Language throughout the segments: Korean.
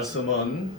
말씀은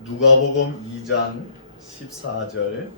누가복음 2장 14절,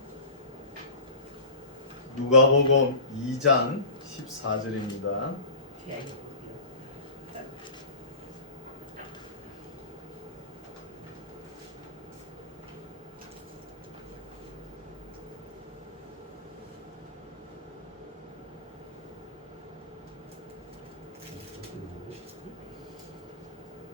누가복음 2장 14절입니다.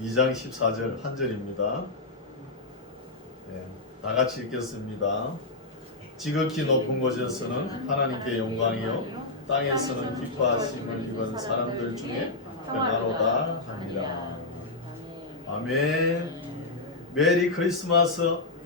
2장 14절 한 절입니다. 다 같이 읽겠습니다. 지극히 높은 곳에서는 하나님께 영광이요 땅에서는 기뻐하심을 입은 사람들 중에 평화로다 합니다. 아멘. 메리 크리스마스.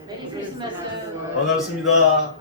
메리 크리스마스. 반갑습니다.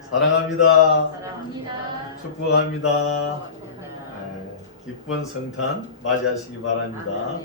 사랑합니다. 사랑합니다. 축복합니다. 기쁜 성탄 맞이하시기 바랍니다.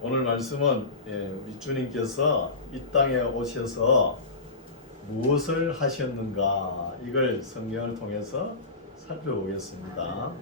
오늘 말씀은 우리 주님께서 이 땅에 오셔서 무엇을 하셨는가, 이걸 성경을 통해서 살펴보겠습니다.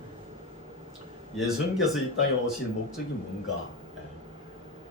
예수님께서 이 땅에 오신 목적이 뭔가?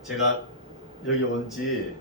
제가 여기 온 지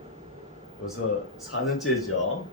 벌써 4년째죠.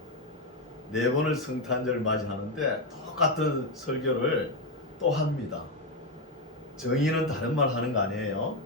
4번을 성탄절을 맞이하는데 똑같은 설교를 또 합니다. 정의는 다른 말 하는 거 아니에요.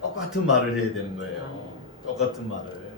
똑같은 말을 해야 되는 거예요. 똑같은 말을.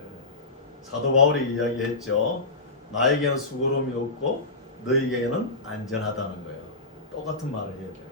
사도 바울이 이야기했죠. 나에게는 수고로움이 없고 너희에게는 안전하다는 거예요. 똑같은 말을 해야 되는 거예요.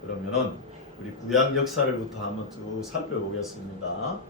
그러면은 우리 구약 역사를부터 한번 쭉 살펴보겠습니다.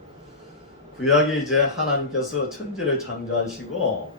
구약에 이제 하나님께서 천지를 창조하시고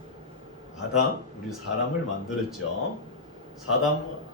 아담, 우리 사람을 만들었죠.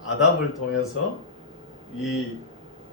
아담을 통해서 이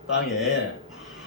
땅에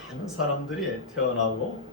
많은 사람들이 태어나고,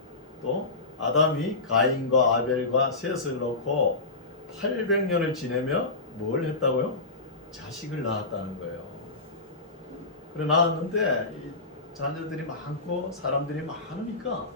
또 아담이 가인과 아벨과 셋을 놓고 800년을 지내며 뭘 했다고요? 자식을 낳았다는 거예요. 그래 낳았는데 이 자녀들이 많고 사람들이 많으니까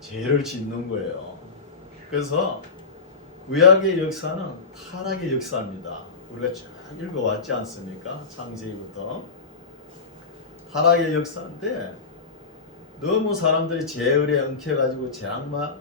죄를 짓는 거예요. 그래서 구약의 역사는 타락의 역사입니다. 우리가 쭉 읽어왔지 않습니까? 창세기부터. 타락의 역사인데 너무 사람들이 죄의에 엉켜가지고 죄악마,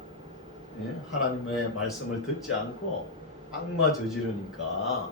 하나님의 말씀을 듣지 않고 악마 저지르니까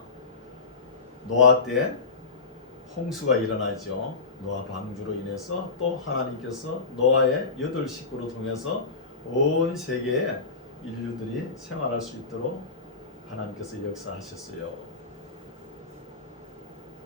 노아 때 홍수가 일어나죠. 노아 방주로 인해서 또 하나님께서 노아의 8식구를 통해서 온 세계에 인류들이 생활할 수 있도록 하나님께서 역사하셨어요.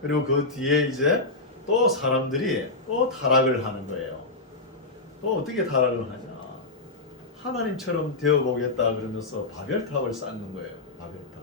그리고 그 뒤에 이제 또 사람들이 또 타락을 하는 거예요. 또 어떻게 타락을 하냐? 하나님처럼 되어보겠다 그러면서 바벨탑을 쌓는 거예요. 바벨탑.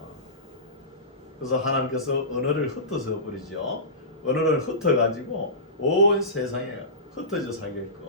그래서 하나님께서 언어를 흩어져 버리죠. 언어를 흩어가지고 온 세상에 흩어져 살게끔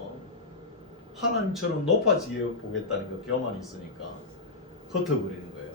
하나님처럼 높아지게 보겠다는 그 교만이 있으니까 흩어버리는 거예요.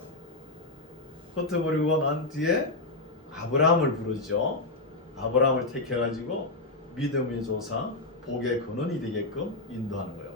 흩어버리고 난 뒤에 아브라함을 부르죠. 아브라함을 택해가지고 믿음의 조상, 복의 근원이 되게끔 인도하는 거예요.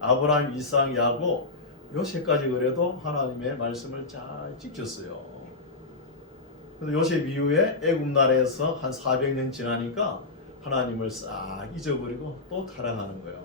아브라함, 이삭, 야곱, 요셉까지 그래도 하나님의 말씀을 잘 지켰어요. 그래서 요셉 이후에 애굽 나라에서 한 400년 지나니까 하나님을 싹 잊어버리고 또 타락하는 거예요.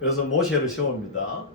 그래서 모세를 세웁니다.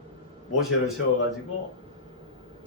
모세를 세워가지고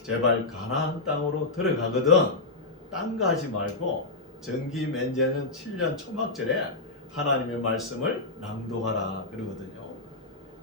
제발 가나안 땅으로 들어가거든 땅 가지 말고 정기 맹제는 7년 초막절에 하나님의 말씀을 낭독하라 그러거든요.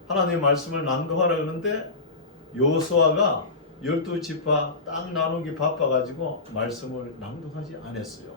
하나님의 말씀을 낭독하라 그러는데 여호수아가 12지파 땅 나누기 바빠가지고 말씀을 낭독하지 않았어요.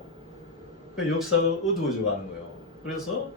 그 역사가 어두워져 가는 거예요. 그래서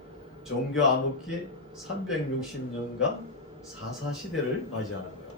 종교 암흑기 360년간 사사시대를 맞이하는 거예요.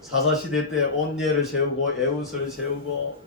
사사시대 때 온니엘을 세우고 에웃을 세우고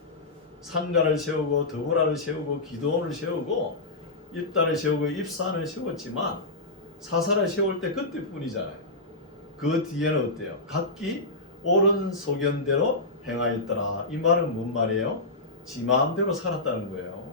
상가를 세우고 드보라를 세우고 기드온을 세우고 입다를 세우고 입산을 세웠지만 사사를 세울 때 그때뿐이잖아요. 그 뒤에는 어때요? 각기 옳은 소견대로 행하였더라. 이 말은 뭔 말이에요? 지 마음대로 살았다는 거예요.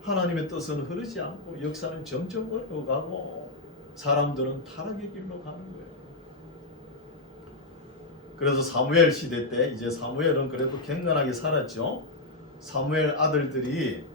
하나님의 뜻은 흐르지 않고 역사는 점점 어려워가고 사람들은 타락의 길로 가는 거예요. 그래서 사무엘 시대 때 이제 사무엘은 그래도 경건하게 살았죠. 사무엘 아들들이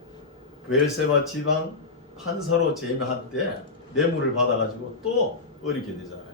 브엘세바 지방 판사로 재임할 때 뇌물을 받아가지고 또 어리게 되잖아요.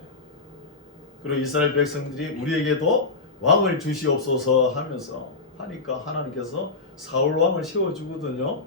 그리고 이스라엘 백성들이 우리에게도 왕을 주시옵소서 하면서 하니까 하나님께서 사울 왕을 세워주거든요.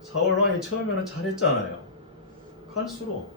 사울 왕이 처음에는 잘했잖아요. 갈수록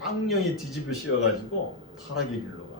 악령이 뒤집어 씌워가지고 타락의 길로 가.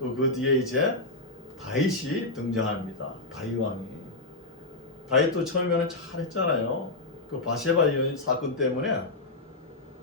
또 그 뒤에 이제 다윗이 등장합니다. 다윗 왕이. 다윗도 처음에는 잘했잖아요. 그 바세바 사건 때문에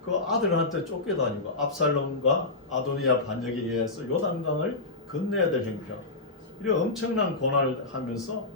그 아들한테 쫓겨다니고 압살롬과 아도니아 반역에 의해서 요단강을 건너야 될 형편. 이런 엄청난 고난을 하면서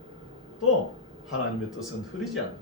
또 하나님의 뜻은 흐르지 않는.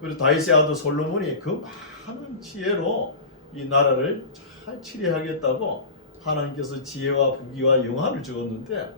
그리고 다윗의 아들 솔로몬이 그 많은 지혜로 이 나라를 잘 치리하겠다고 하나님께서 지혜와 부귀와 영화를 주었는데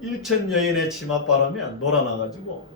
1천 여인의 치맛바람에 놀아나가지고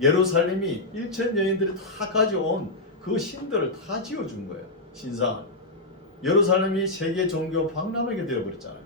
예루살렘이 1천 여인들이 다 가져온 그 신들을 다 지어준 거예요. 신상. 예루살렘이 세계 종교 박람회가 되어버렸잖아요.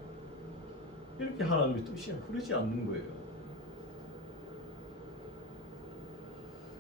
이렇게 하나님의 뜻이 흐르지 않는 거예요.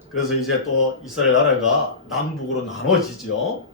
그래서 이제 또 이스라엘 나라가 남북으로 나눠지죠.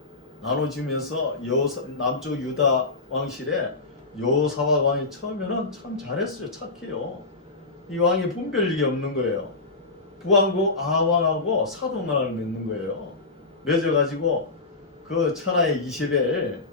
나눠지면서 남쪽 유다 왕실에 여호사밧 왕이 처음에는 참 잘했어요. 착해요. 이 왕이 분별력이 없는 거예요. 북왕국 아왕하고 사돈나라를 맺는 거예요. 맺어가지고 그 천하의 이세벨의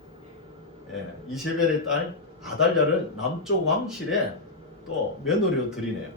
딸 아달랴를 남쪽 왕실에 또 며느리로 들이네요.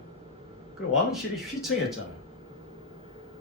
그 왕실이 휘청했잖아요.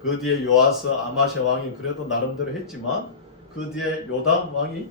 그 뒤에 요아스 아마샤 왕이 그래도 나름대로 했지만 그 뒤에 요담 왕이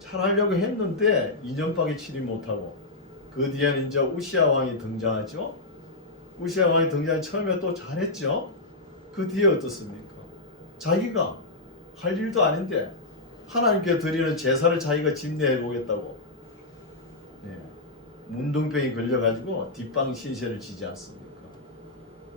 잘하려고 했는데 2년밖에 치리 못하고 그 뒤에는 이제 우시아 왕이 등장하죠. 우시아 왕이 등장해 처음에 또 잘했죠. 그 뒤에 어떻습니까? 자기가 할 일도 아닌데 하나님께 드리는 제사를 자기가 집례해 보겠다고 문둥병이 걸려가지고 뒷방 신세를 지지 않습니까?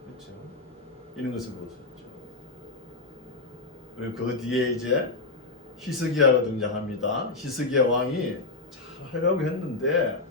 그렇죠? 이런 것을 볼 수 있죠. 그리고 그 뒤에 이제 히스기야가 등장합니다. 히스기야 왕이 잘 하려고 했는데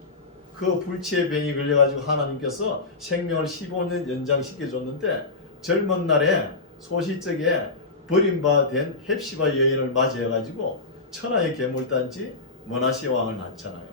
그 불치의 병이 걸려가지고 하나님께서 생명을 15년 연장시켜줬는데 젊은 날에 소시적에 버림받은 헵시바 여인을 맞이해가지고 천하의 괴물단지 머나시 왕을 낳잖아요.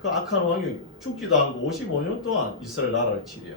그 악한 왕이 죽지도 않고 55년 동안 이스라엘 나라를 치려요.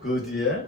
그 뒤에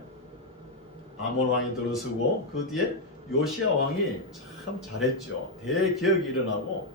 아몬 왕이 들어서고 그 뒤에 요시야 왕이 참 잘했죠. 대개혁이 일어나고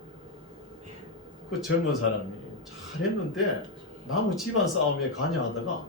그 젊은 사람이 잘했는데 나무 집안 싸움에 관여하다가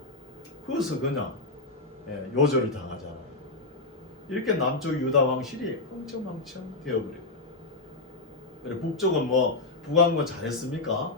거기서 그냥 요절을 당하잖아요. 이렇게 남쪽 유다 왕실이 엉청망청 되어버려요. 그리고 북쪽은 북왕은 잘했습니까?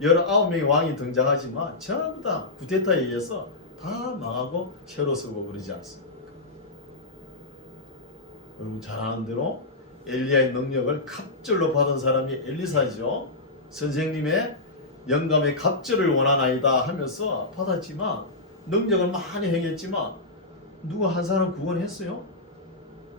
19명의 왕이 등장하지만 전부 다 쿠데타에 의해서 다 망하고 새로 서고 그러지 않습니까? 여러분 잘 아는 대로 엘리야의 능력을 갑절로 받은 사람이 엘리사죠. 선생님의 영감의 갑절을 원하나이다 하면서 받았지만 능력을 많이 행했지만 누가 한 사람 구원했어요?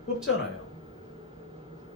없잖아요.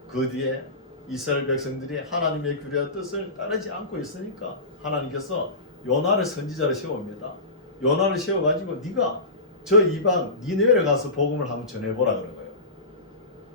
그 뒤에 이스라엘 백성들이 하나님의 규례와 뜻을 따르지 않고 있으니까 하나님께서 요나를 선지자를 세웁니다. 요나를 세워가지고 네가 저 이방 니느웨를 가서 복음을 한번 전해보라 그런 거예요.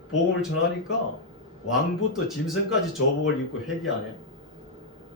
복음을 전하니까 왕부터 짐승까지 조복을 입고 회개하네.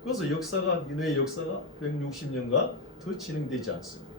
그래서 역사가 니느웨 역사가 160년간 더 진행되지 않습니까?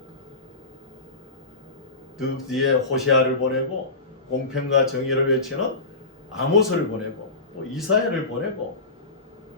그 뒤에 호세아를 보내고 공평과 정의를 외치는 아모스를 보내고 또 이사야를 보내고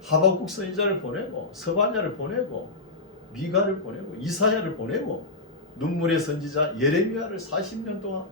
하박국 선지자를 보내고 스바냐를 보내고 미가를 보내고 이사야를 보내고 눈물의 선지자 예레미야를 40년 동안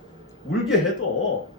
울게 해도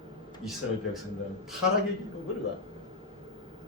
이스라엘 백성들은 타락의 길로 걸어가.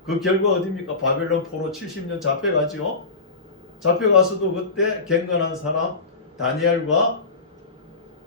그 결과 어디입니까? 바벨론 포로 70년 잡혀가지요. 잡혀가서도 그때 경건한 사람 다니엘과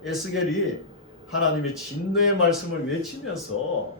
에스겔이 하나님의 진노의 말씀을 외치면서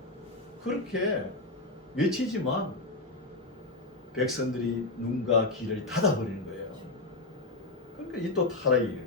그렇게 외치지만 백성들이 눈과 귀를 닫아버리는 거예요. 그러니까 그러니까 이 또 타락이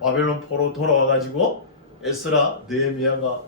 바벨론 포로 돌아와가지고 에스라 느헤미야가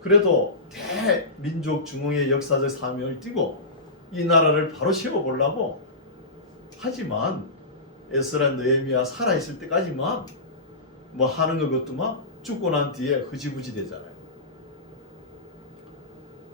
그래도 대민족 중흥의 역사적 사명을 띠고 이 나라를 바로 세워보려고 하지만 에스라 느헤미야 살아있을 때까지만 뭐 하는 것도 막 죽고 난 뒤에 흐지부지 되잖아요.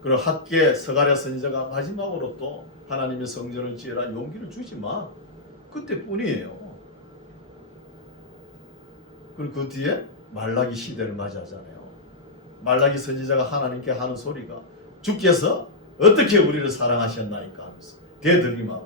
그리고 학계 스가랴 선지자가 마지막으로 또 하나님의 성전을 지으라 용기를 주지만 그때뿐이에요. 그리고 그 뒤에 말라기 시대를 맞이하잖아요. 말라기 선지자가 하나님께 하는 소리가 주께서 어떻게 우리를 사랑하셨나이까 하면서 대들기만.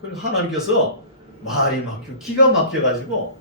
그리고 하나님께서 말이 막혀 기가 막혀가지고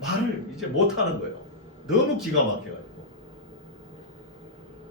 말을 이제 못하는 거예요. 너무 기가 막혀가지고.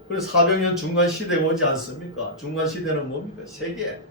그래서 400년 중간 시대가 오지 않습니까? 중간 시대는 뭡니까? 세계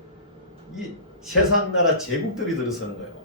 이 세상 나라 제국들이 들어서는 거예요.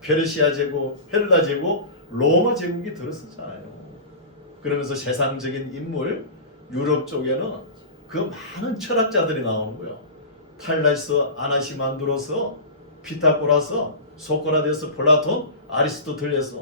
페르시아 제국, 헬라 제국, 로마 제국이 들어섰잖아요. 그러면서 세상적인 인물 유럽 쪽에는 그 많은 철학자들이 나오는 거예요. 탈라스, 아나시만드로스, 피타고라스, 소크라테스, 플라톤, 아리스토텔레스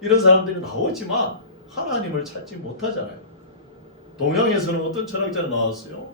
이런 사람들이 나오지만 하나님을 찾지 못하잖아요. 동양에서는 어떤 철학자가 나왔어요?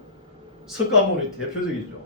석가모니 대표적이죠.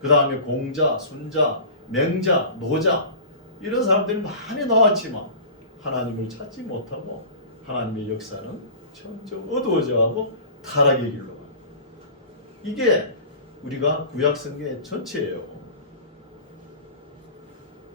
그 다음에 공자, 순자, 맹자, 노자 이런 사람들이 많이 나왔지만 하나님을 찾지 못하고 하나님의 역사는 점점 어두워져가고 타락의 길로 갑니다. 이게 우리가 구약 성경의 전체예요.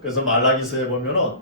그래서 말라기서에 보면은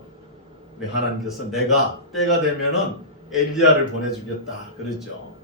하나님께서 내가 때가 되면은 엘리야를 보내주겠다 그랬죠.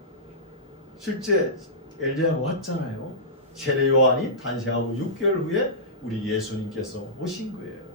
실제 엘리야가 왔잖아요. 세례 요한이 탄생하고 6개월 후에 우리 예수님께서 오신 거예요.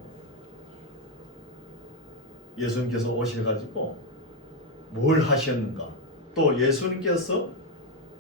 예수님께서 오셔가지고 뭘 하셨는가? 또 예수님께서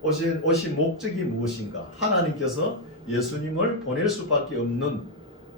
오신 목적이 무엇인가? 하나님께서 예수님을 보낼 수밖에 없는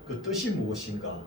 그 뜻이 무엇인가?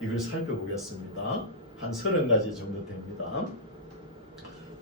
이걸 살펴보겠습니다. 한 30가지 정도 됩니다.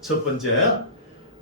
첫 번째,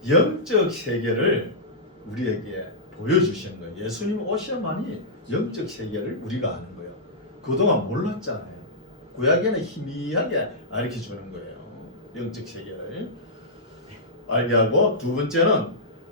영적 세계를 우리에게 보여주시는 거예요. 예수님 오셔야만이 영적 세계를 우리가 아는 거예요. 그동안 몰랐잖아요. 구약에는 희미하게 가르쳐주는 거예요. 영적 세계를 알게 하고, 두 번째는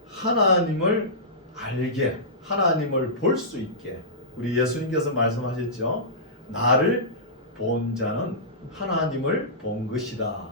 하나님을 알게, 하나님을 볼 수 있게. 우리 예수님께서 말씀하셨죠. 나를 본 자는 하나님을 본 것이다.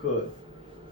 그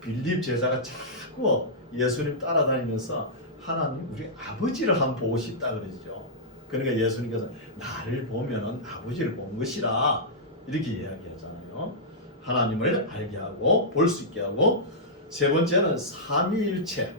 빌립 제자가 자꾸 예수님 따라다니면서 하나님 우리 아버지를 한번 보고 싶다 그러죠. 그러니까 예수님께서 나를 보면은 아버지를 본 것이라 이렇게 이야기하잖아요. 하나님을 알게 하고 볼 수 있게 하고, 세 번째는 삼위일체,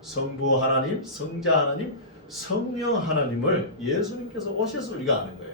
성부 하나님, 성자 하나님, 성령 하나님을 예수님께서 오셔서 우리가 아는 거예요.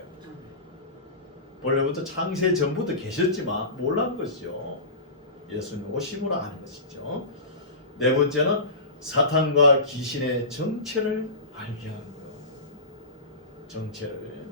본래부터 창세 전부터 계셨지만 몰랐던 것이죠. 예수님 오심으로 아는 것이죠. 네 번째는 사탄과 귀신의 정체를 알게 하는 거예요. 정체를.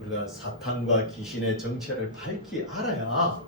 우리가 사탄과 귀신의 정체를 밝히 알아야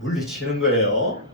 물리치는 거예요.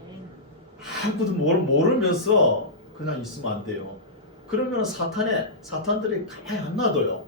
아무것도 모르면서 그냥 있으면 안 돼요. 그러면 사탄들이 가만히 안 놔둬요.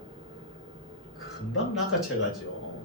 금방 낚아채가죠.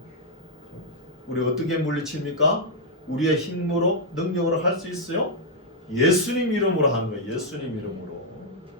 우리 어떻게 물리칩니까? 우리의 힘으로, 능력으로 할 수 있어요? 예수님 이름으로 하는 거예요. 예수님 이름으로.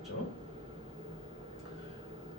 그렇죠?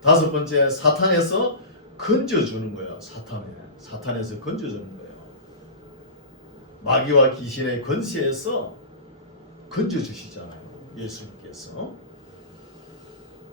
다섯 번째, 사탄에서 건져주는 거예요. 사탄에서 건져주는 거예요. 마귀와 귀신의 권세에서 건져주시잖아요. 예수님께서.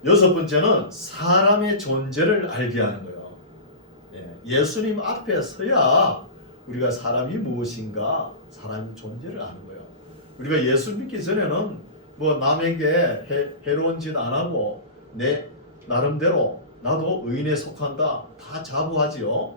여섯 번째는 사람의 존재를 알게 하는 거예요. 예수님 앞에 서야 우리가 사람이 무엇인가, 사람의 존재를 아는 거예요. 우리가 예수 믿기 전에는 뭐 남에게 해로운 짓 안 하고 내 나름대로 나도 의인에 속한다 다 자부하지요.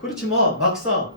그렇지만 막상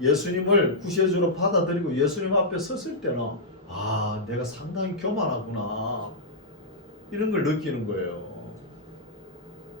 예수님을 구세주로 받아들이고 예수님 앞에 섰을 때는 아, 내가 상당히 교만하구나 이런 걸 느끼는 거예요.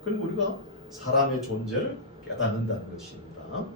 그리고 우리가 사람의 존재를 깨닫는다는 것입니다.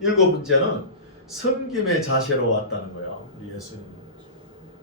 일곱 번째는 섬김의 자세로 왔다는 거예요. 우리 예수님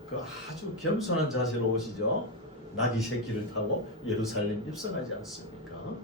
그 아주 겸손한 자세로 오시죠. 나귀 새끼를 타고 예루살렘 입성하지 않습니까?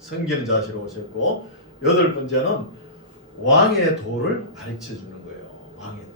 섬기는 자세로 오셨고, 여덟 번째는 왕의 도를 가르쳐 주는 거예요. 왕의 도.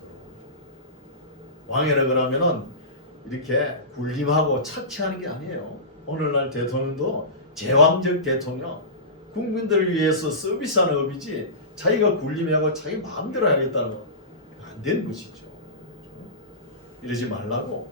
왕이라 그러면은 이렇게 군림하고 착취하는 게 아니에요. 오늘날 대통령도 제왕적 대통령, 국민들을 위해서 서비스하는 업이지 자기가 군림하고 자기 마음대로 하겠다는 거 안 되는 것이죠. 이러지 말라고.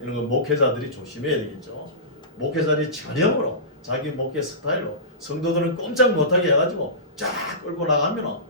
이런 거 목회자들이 조심해야 되겠죠. 목회자들이 전형으로 자기 목회 스타일로 성도들은 꼼짝 못하게 해가지고 쫙 끌고 나가면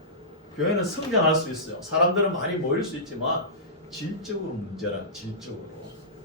교회는 성장할 수 있어요. 사람들은 많이 모일 수 있지만 질적으로 문제란 질적으로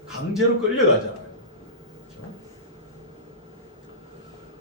강제로 끌려가잖아요. 그렇죠?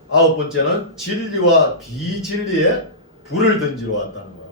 아홉 번째는 진리와 비진리에 불을 던지러 왔다는 거예요.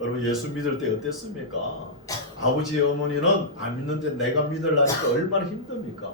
여러분 예수 믿을 때 어땠습니까? 아버지 어머니는 안 믿는데 내가 믿으려니까 얼마나 힘듭니까?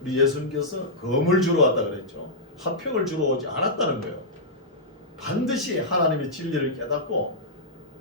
우리 예수님께서 검을 주러 왔다 그랬죠. 화평을 주러 오지 않았다는 거예요. 반드시 하나님의 진리를 깨닫고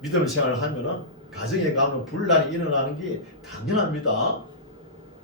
믿음 생활을 하면은 가정에 가면 분란이 일어나는 게 당연합니다.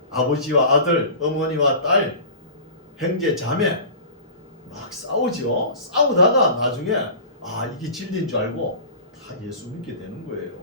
아버지와 아들, 어머니와 딸, 형제, 자매 막 싸우죠. 싸우다가 나중에 이게 진리인 줄 알고 다 예수 믿게 되는 거예요.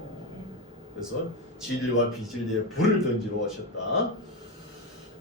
그래서 진리와 비진리에 불을 던지러 오셨다.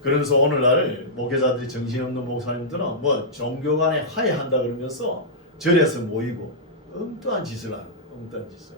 그러면서 오늘날 목회자들이 정신없는 목사님들은 뭐 종교 간에 화해한다 그러면서 절에서 모이고 엉뚱한 짓을 하는 거예요. 엉뚱한 짓을.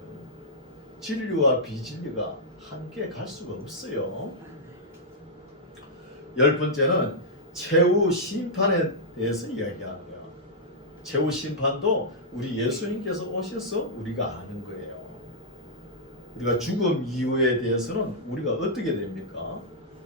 진리와 비진리가 함께 갈 수가 없어요. 열 번째는 최후 심판에 대해서 이야기하는 거야. 최후 심판도 우리 예수님께서 오셔서 우리가 아는 거예요. 우리가 죽음 이후에 대해서는 우리가 어떻게 됩니까?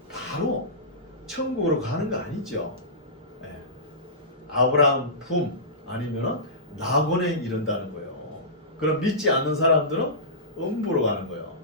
바로 천국으로 가는 거 아니죠. 네. 아브라함 품 아니면은 낙원에 이른다는 거예요. 그럼 믿지 않는 사람들은 음부로 가는 거예요.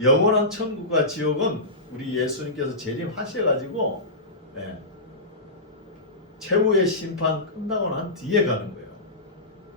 영원한 천국과 지옥은 우리 예수님께서 재림하셔가지고 최후의 심판 끝나고 난 뒤에 가는 거예요.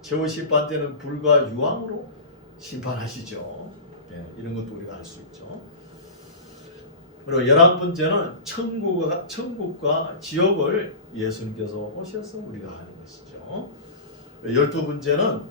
최후 심판 때는 불과 유황으로 심판하시죠. 이런 것도 우리가 알 수 있죠. 그리고 11번째는 천국과 지옥을 예수님께서 오셔서 우리가 하는 것이죠. 12번째는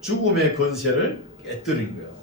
죽음의 권세를 깨뜨린 거예요.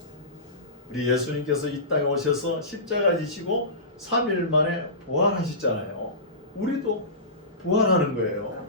우리 예수님께서 이 땅에 오셔서 십자가 지시고 3일 만에 부활하셨잖아요. 우리도 부활하는 거예요.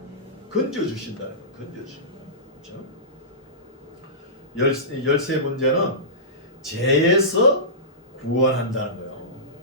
건져주신다는 거예요. 건져주신다. 그렇죠? 13번째는 죄에서 구원한다는 거예요.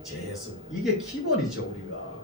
죄에서. 이게 기본이죠. 우리가.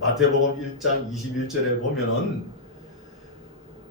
마태복음 1장 21절에 보면은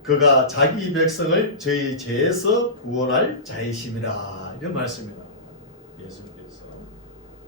그가 자기 백성을 저희 죄에서 구원할 자이심이라 이런 말씀이 나옵니다. 예수님께서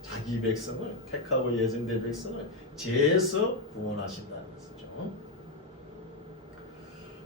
자기 백성을 택하고 예정된 백성을 죄에서 구원하신다는 것이죠.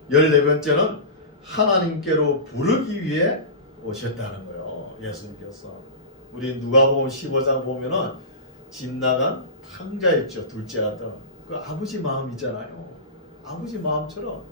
14번째는 하나님께로 부르기 위해 오셨다는 거예요. 예수님께서. 우리 누가복음 15장 보면은 집 나간 탕자였죠. 둘째 아들. 그 아버지 마음이잖아요. 아버지 마음처럼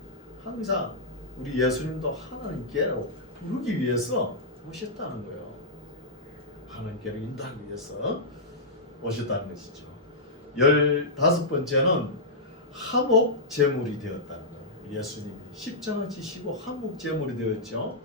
항상 우리 예수님도 하나님께로 부르기 위해서 오셨다는 거예요. 하나님께로 인도하기 위해서 오셨다는 것이죠. 15번째는 화목 제물이 되었다는 거예요. 예수님이 십자가 지시고 화목 제물이 되었죠.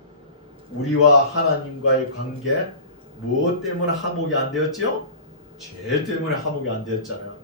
우리와 하나님과의 관계 무엇 때문에 화목이 안 되었죠? 죄 때문에 화목이 안 되었잖아요.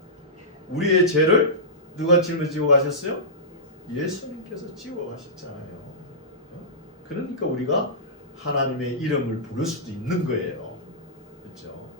우리의 죄를 누가 짊어지고 가셨어요? 예수님께서 지고 가셨잖아요. 그러니까 우리가 하나님의 이름을 부를 수도 있는 거예요. 그렇죠?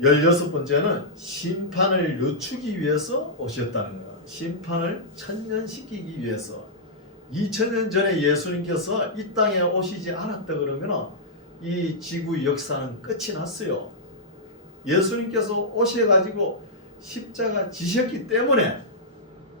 16번째는 심판을 늦추기 위해서 오셨다는 거예요. 심판을 천년시키기 위해서. 2000년 전에 예수님께서 이 땅에 오시지 않았다 그러면 이 지구 역사는 끝이 났어요. 예수님께서 오셔가지고 십자가 지셨기 때문에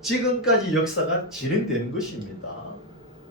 지금까지 역사가 진행되는 것입니다.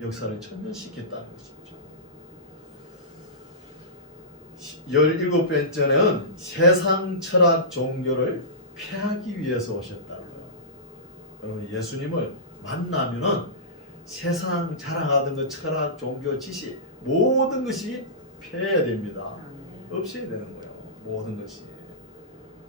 역사를 천년시켰다는 것이죠. 17번째는 세상 철학 종교를 폐하기 위해서 오셨다는 거예요. 여러분 예수님을 만나면은 세상 자랑하던 것, 철학, 종교, 지식 모든 것이 폐해야 됩니다. 없애야 되는 거예요. 모든 것이.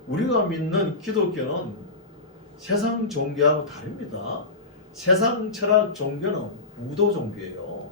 우리가 믿는 기독교는 세상 종교하고 다릅니다. 세상 철학 종교는 무도 종교예요.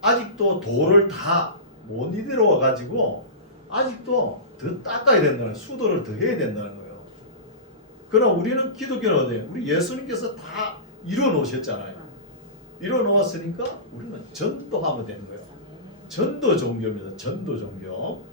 아직도 도를 다 못 이대로 가지고 아직도 더 닦아야 된다는, 수도를 더 해야 된다는 거예요. 그러나 우리는 기독교는 어디예요? 우리 예수님께서 다 이뤄 놓으셨잖아요. 이뤄 놓았으니까 우리는 전도하면 되는 거예요. 전도 종교입니다. 전도 종교.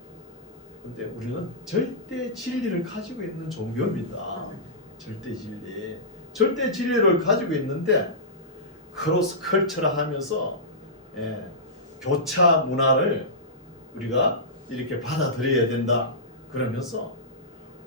근데 우리는 절대 진리를 가지고 있는 종교입니다. 절대 진리. 절대 진리를 가지고 있는데 크로스 컬처를 하면서 교차 문화를 우리가 이렇게 받아들여야 된다. 그러면서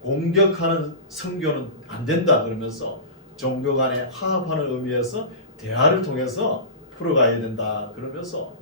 공격하는 선교는 안 된다. 그러면서 종교 간에 화합하는 의미에서 대화를 통해서 풀어가야 된다. 그러면서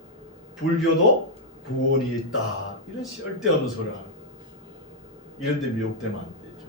불교도 구원이 있다. 이런 쓸데없는 소리를 하는 거예요. 이런 데 미혹되면 안 되죠.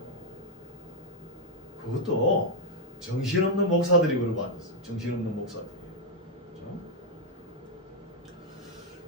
그것도 정신없는 목사들이 그러고 앉았어요. 정신없는 목사들이. 그렇죠?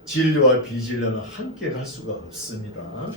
진리와 비진리는 함께 갈 수가 없습니다.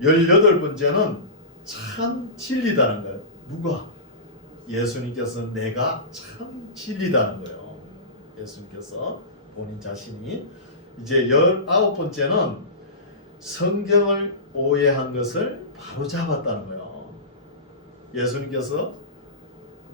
18번째는 참 진리다는 거예요. 누가? 예수님께서 내가 참 진리다는 거예요. 예수님께서 본인 자신이. 이제 19번째는 성경을 오해한 것을 바로잡았다는 거예요. 예수님께서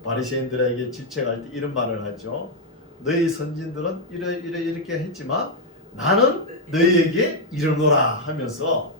바리새인들에게 질책할 때 이런 말을 하죠. 너희 선진들은 이렇게 했지만 나는 너희에게 이르노라 하면서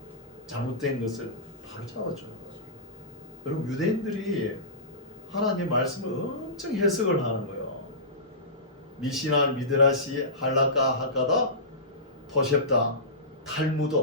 잘못된 것을 바로잡아줘요. 여러분, 유대인들이 하나님 말씀을 엄청 해석을 하는 거예요. 미시나 미드라시 할라카 하카다 토셉다 탈무드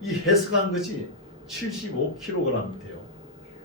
이 해석한 것이 75kg이 돼요.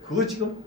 그거 지금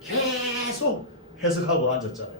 계속 해석하고 앉았잖아요.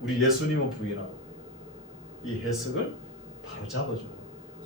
우리 예수님은 부인하고 이 해석을 바로 잡아줘요.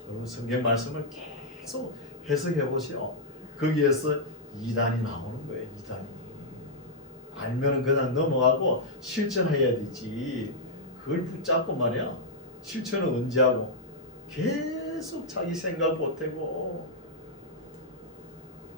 여러분, 성경 말씀을 계속 해석해 보시오. 거기에서 이단이 나오는 거예요. 이단이. 알면은 그냥 넘어가고 실천해야 되지. 그걸 붙잡고 말이야. 실천은 언제 하고? 계속 자기 생각 보태고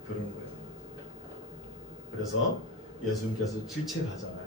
그런 거예요. 그래서 예수님께서 질책하잖아요.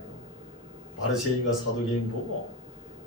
바리새인과 사두개인 보고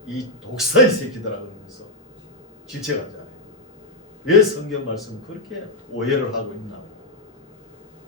이 독사의 새끼들아 그러면서 질책하잖아요. 왜 성경 말씀 그렇게 오해를 하고 있나?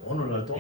오늘날도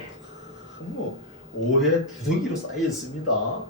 너무 오해 두덩이로 쌓여 있습니다.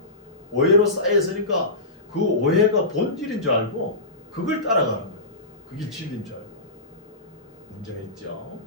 오해로 쌓여 있으니까 그 오해가 본질인 줄 알고 그걸 따라가는 거예요. 그게 진리인 줄 알고. 문제가 있죠.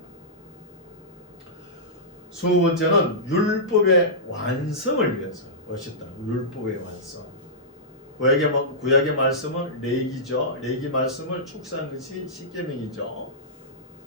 20번째는 율법의 완성을 위해서 오셨다. 율법의 완성. 구약의 말씀은 레위기죠. 레위기 말씀을 축소한 것이 십계명이죠.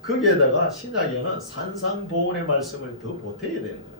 거기에다가 신약에는 산상보훈의 말씀을 더 보태야 되는 거예요.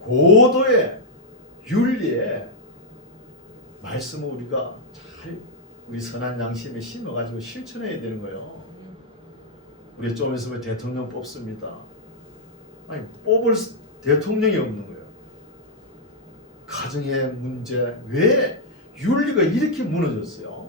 고도의 윤리의 말씀을 우리가 잘 우리 선한 양심에 심어가지고 실천해야 되는 거예요. 우리 좀 있으면 대통령 뽑습니다. 아니, 뽑을 대통령이 없는 거예요. 가정의 문제, 왜 윤리가 이렇게 무너졌어요?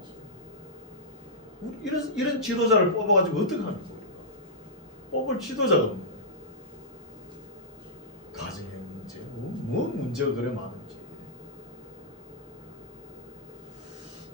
이런 지도자를 뽑아가지고 어떻게 하는 거예요? 뽑을 지도자가 없는 거예요. 가정의 문제, 뭐 문제가 그래 많은지.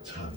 참,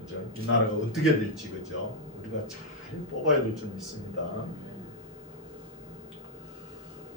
그죠? 이 나라가 어떻게 될지, 그죠? 우리가 잘 뽑아야 될 줄 믿습니다.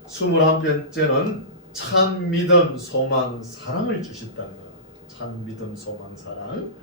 21번째는 참 믿음, 소망, 사랑을 주셨다는 거예요. 참 믿음, 소망, 사랑.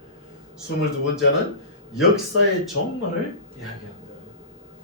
22번째는 역사의 종말을 이야기합니다.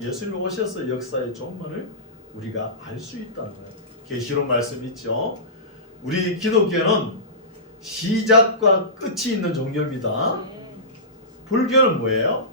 예수님이 오셔서 역사의 종말을 우리가 알 수 있다는 거예요. 계시록 말씀 있죠. 우리 기독교는 시작과 끝이 있는 종교입니다. 불교는 뭐예요?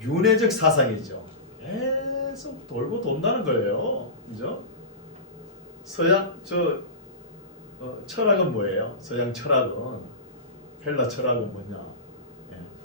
윤회적 사상이죠. 계속 돌고 돈다는 거예요. 그죠? 서양 철학은 뭐예요? 서양 철학은 헬라 철학은 뭐냐?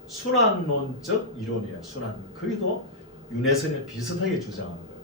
순환론적 이론이에요. 순환. 거기도 윤회선이 비슷하게 주장하는 거예요.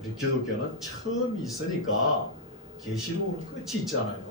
우리 기독교는 처음이 있으니까 계시록으로 끝이 있잖아요.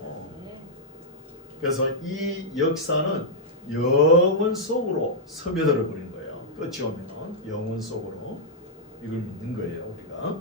그래서 이 역사는 영원 속으로 스며들어 버리는 거예요. 끝이 오면 영원 속으로 이걸 믿는 거예요, 우리가.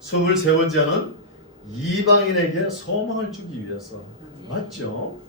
23번째는 이방인에게 소망을 주기 위해서. 맞죠?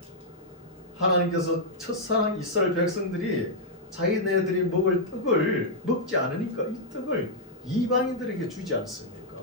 하나님께서 첫사랑 이스라엘 백성들이 자기네들이 먹을 떡을 먹지 않으니까 이 떡을 이방인들에게 주지 않습니까?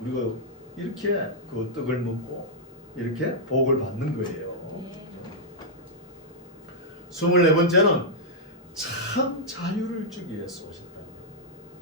우리가 이렇게 그 떡을 먹고 이렇게 복을 받는 거예요. 24번째는 참 자유를 주기 위해서 오셨다.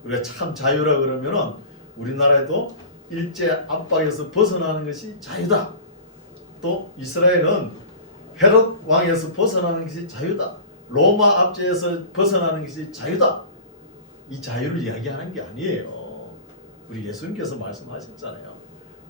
우리가 참 자유라 그러면은 우리나라에도 일제 압박에서 벗어나는 것이 자유다. 또 이스라엘은 헤롯 왕에서 벗어나는 것이 자유다. 로마 압제에서 벗어나는 것이 자유다. 이 자유를 이야기하는 게 아니에요. 우리 예수님께서 말씀하셨잖아요.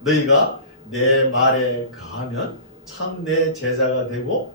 너희가 내 말에 가하면 참 내 제자가 되고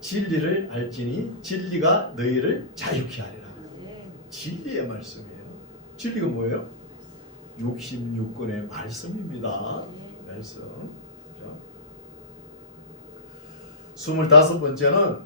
진리를 알지니 진리가 너희를 자유케 하리라. 진리의 말씀이에요. 진리가 뭐예요? 66권의 말씀입니다. 말씀. 25번째는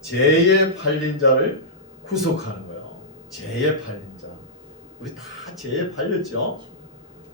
죄에 팔린 자를 구속하는 거예요. 죄에 팔린 자. 우리 다 죄에 팔렸죠?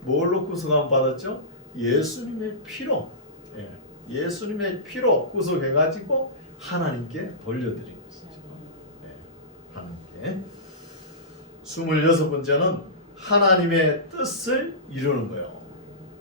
뭘로 구속함 받았죠? 예수님의 피로. 예수님의 피로 구속해가지고 하나님께 돌려드린 것이죠. 하나님께. 26번째는 하나님의 뜻을 이루는 거예요.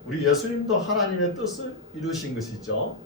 우리 예수님도 하나님의 뜻을 이루신 것이죠.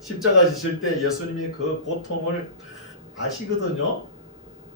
십자가 지실 때 예수님이 그 고통을 아시거든요.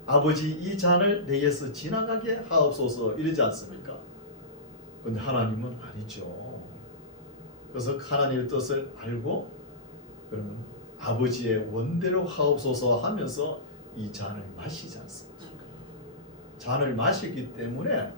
아버지 이 잔을 내게서 지나가게 하옵소서 이러지 않습니까? 근데 하나님은 아니죠. 그래서 하나님의 뜻을 알고 그러면 아버지의 원대로 하옵소서 하면서 이 잔을 마시지 않습니까? 잔을 마시기 때문에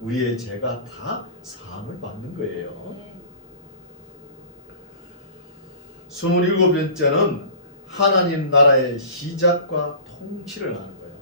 우리의 죄가 다 사함을 받는 거예요. 27번째는 하나님 나라의 시작과 통치를 하는 거예요.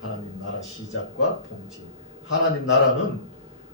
하나님 나라 시작과 통치. 하나님 나라는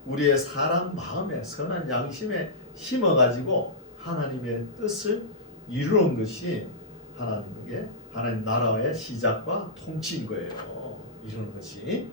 우리의 사람 마음에 선한 양심에 심어가지고 하나님의 뜻을 이루는 것이 하나님 나라의 시작과 통치인 거예요. 이루는 것이.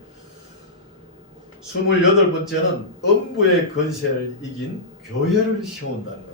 28번째는 음부의 권세를 이긴 교회를 세운다는 거예요.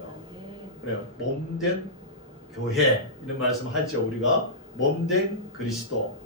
그래요. 몸된 교회 이런 말씀 하죠. 우리가 몸된 그리스도,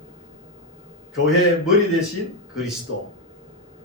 교회의 머리 대신 그리스도,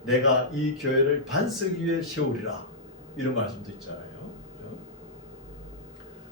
내가 이 교회를 반석 위에 세우리라 이런 말씀도 있잖아요.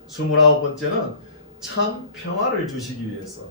29번째는 참 평화를 주시기 위해서.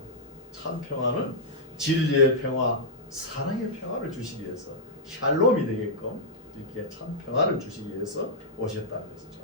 참 평화는 진리의 평화, 사랑의 평화를 주시기 위해서 샬롬이 되게끔 이렇게 참 평화를 주시기 위해서 오셨다는 것이죠.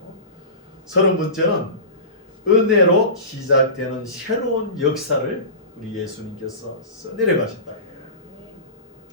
30번째는 은혜로 시작되는 새로운 역사를 우리 예수님께서 써내려가셨다는 거예요.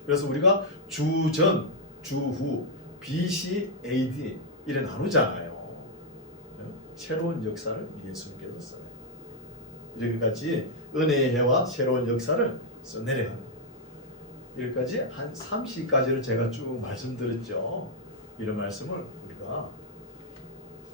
그래서 우리가 주전, 주후, BC, AD 이래 나누잖아요. 새로운 역사를 예수님께서 써내려. 이렇게까지 은혜의 해와 새로운 역사를 써내려가는 거예요. 여기까지 한 30가지를 제가 쭉 말씀드렸죠. 이런 말씀을 우리가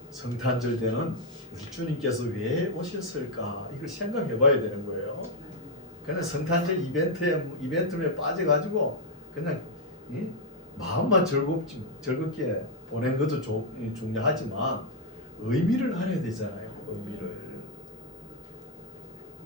성탄절 때는 우리 주님께서 왜 오셨을까 이걸 생각해 봐야 되는 거예요. 그냥 성탄절 이벤트에 빠져가지고 그냥 마음만 즐겁게 보낸 것도 중요하지만 의미를 알아야 되잖아요.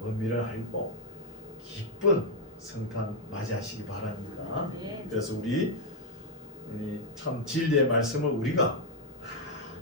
의미를 알고 기쁜 성탄 맞이하시기 바랍니다. 그래서 우리 참 진리의 말씀을 우리가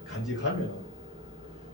간직하면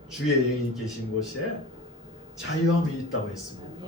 주의 영이 계신 곳에 자유함이 있다고 했습니다.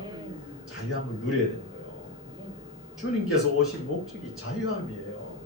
자유함을 누려야 되는 거예요. 주님께서 오신 목적이 자유함이에요.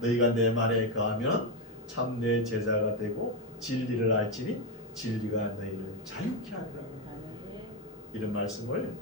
너희가 내 말에 거하면 참 내 제자가 되고 진리를 알지니 진리가 너희를 자유케 하리라. 이런 말씀을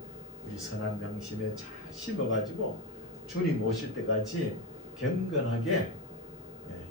우리 선한 명심에 잘 심어가지고 주님 오실 때까지 경건하게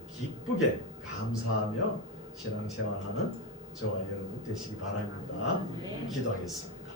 기쁘게 감사하며 신앙생활하는 저와 여러분 되시기 바랍니다. 기도하겠습니다.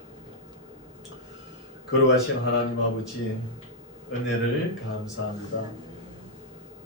거룩하신 하나님 아버지 은혜를 감사합니다.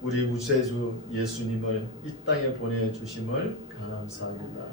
우리 구세주 예수님을 이 땅에 보내주심을 감사합니다.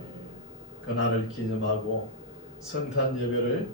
그날을 기념하고 성탄 예배를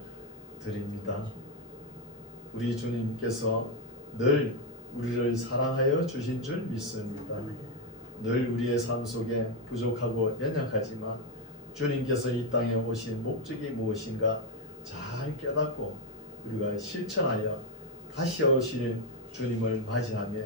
드립니다. 우리 주님께서 늘 우리를 사랑하여 주신 줄 믿습니다. 늘 우리의 삶 속에 부족하고 연약하지만 주님께서 이 땅에 오신 목적이 무엇인가 잘 깨닫고 우리가 실천하여 다시 오실 주님을 맞이하며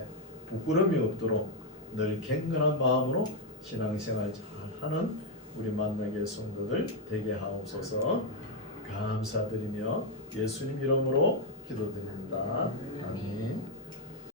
부끄러움이 없도록 늘 경건한 마음으로 신앙생활 잘하는 우리 만나게 성도들 되게 하옵소서. 감사드리며 예수님 이름으로 기도드립니다. 아멘.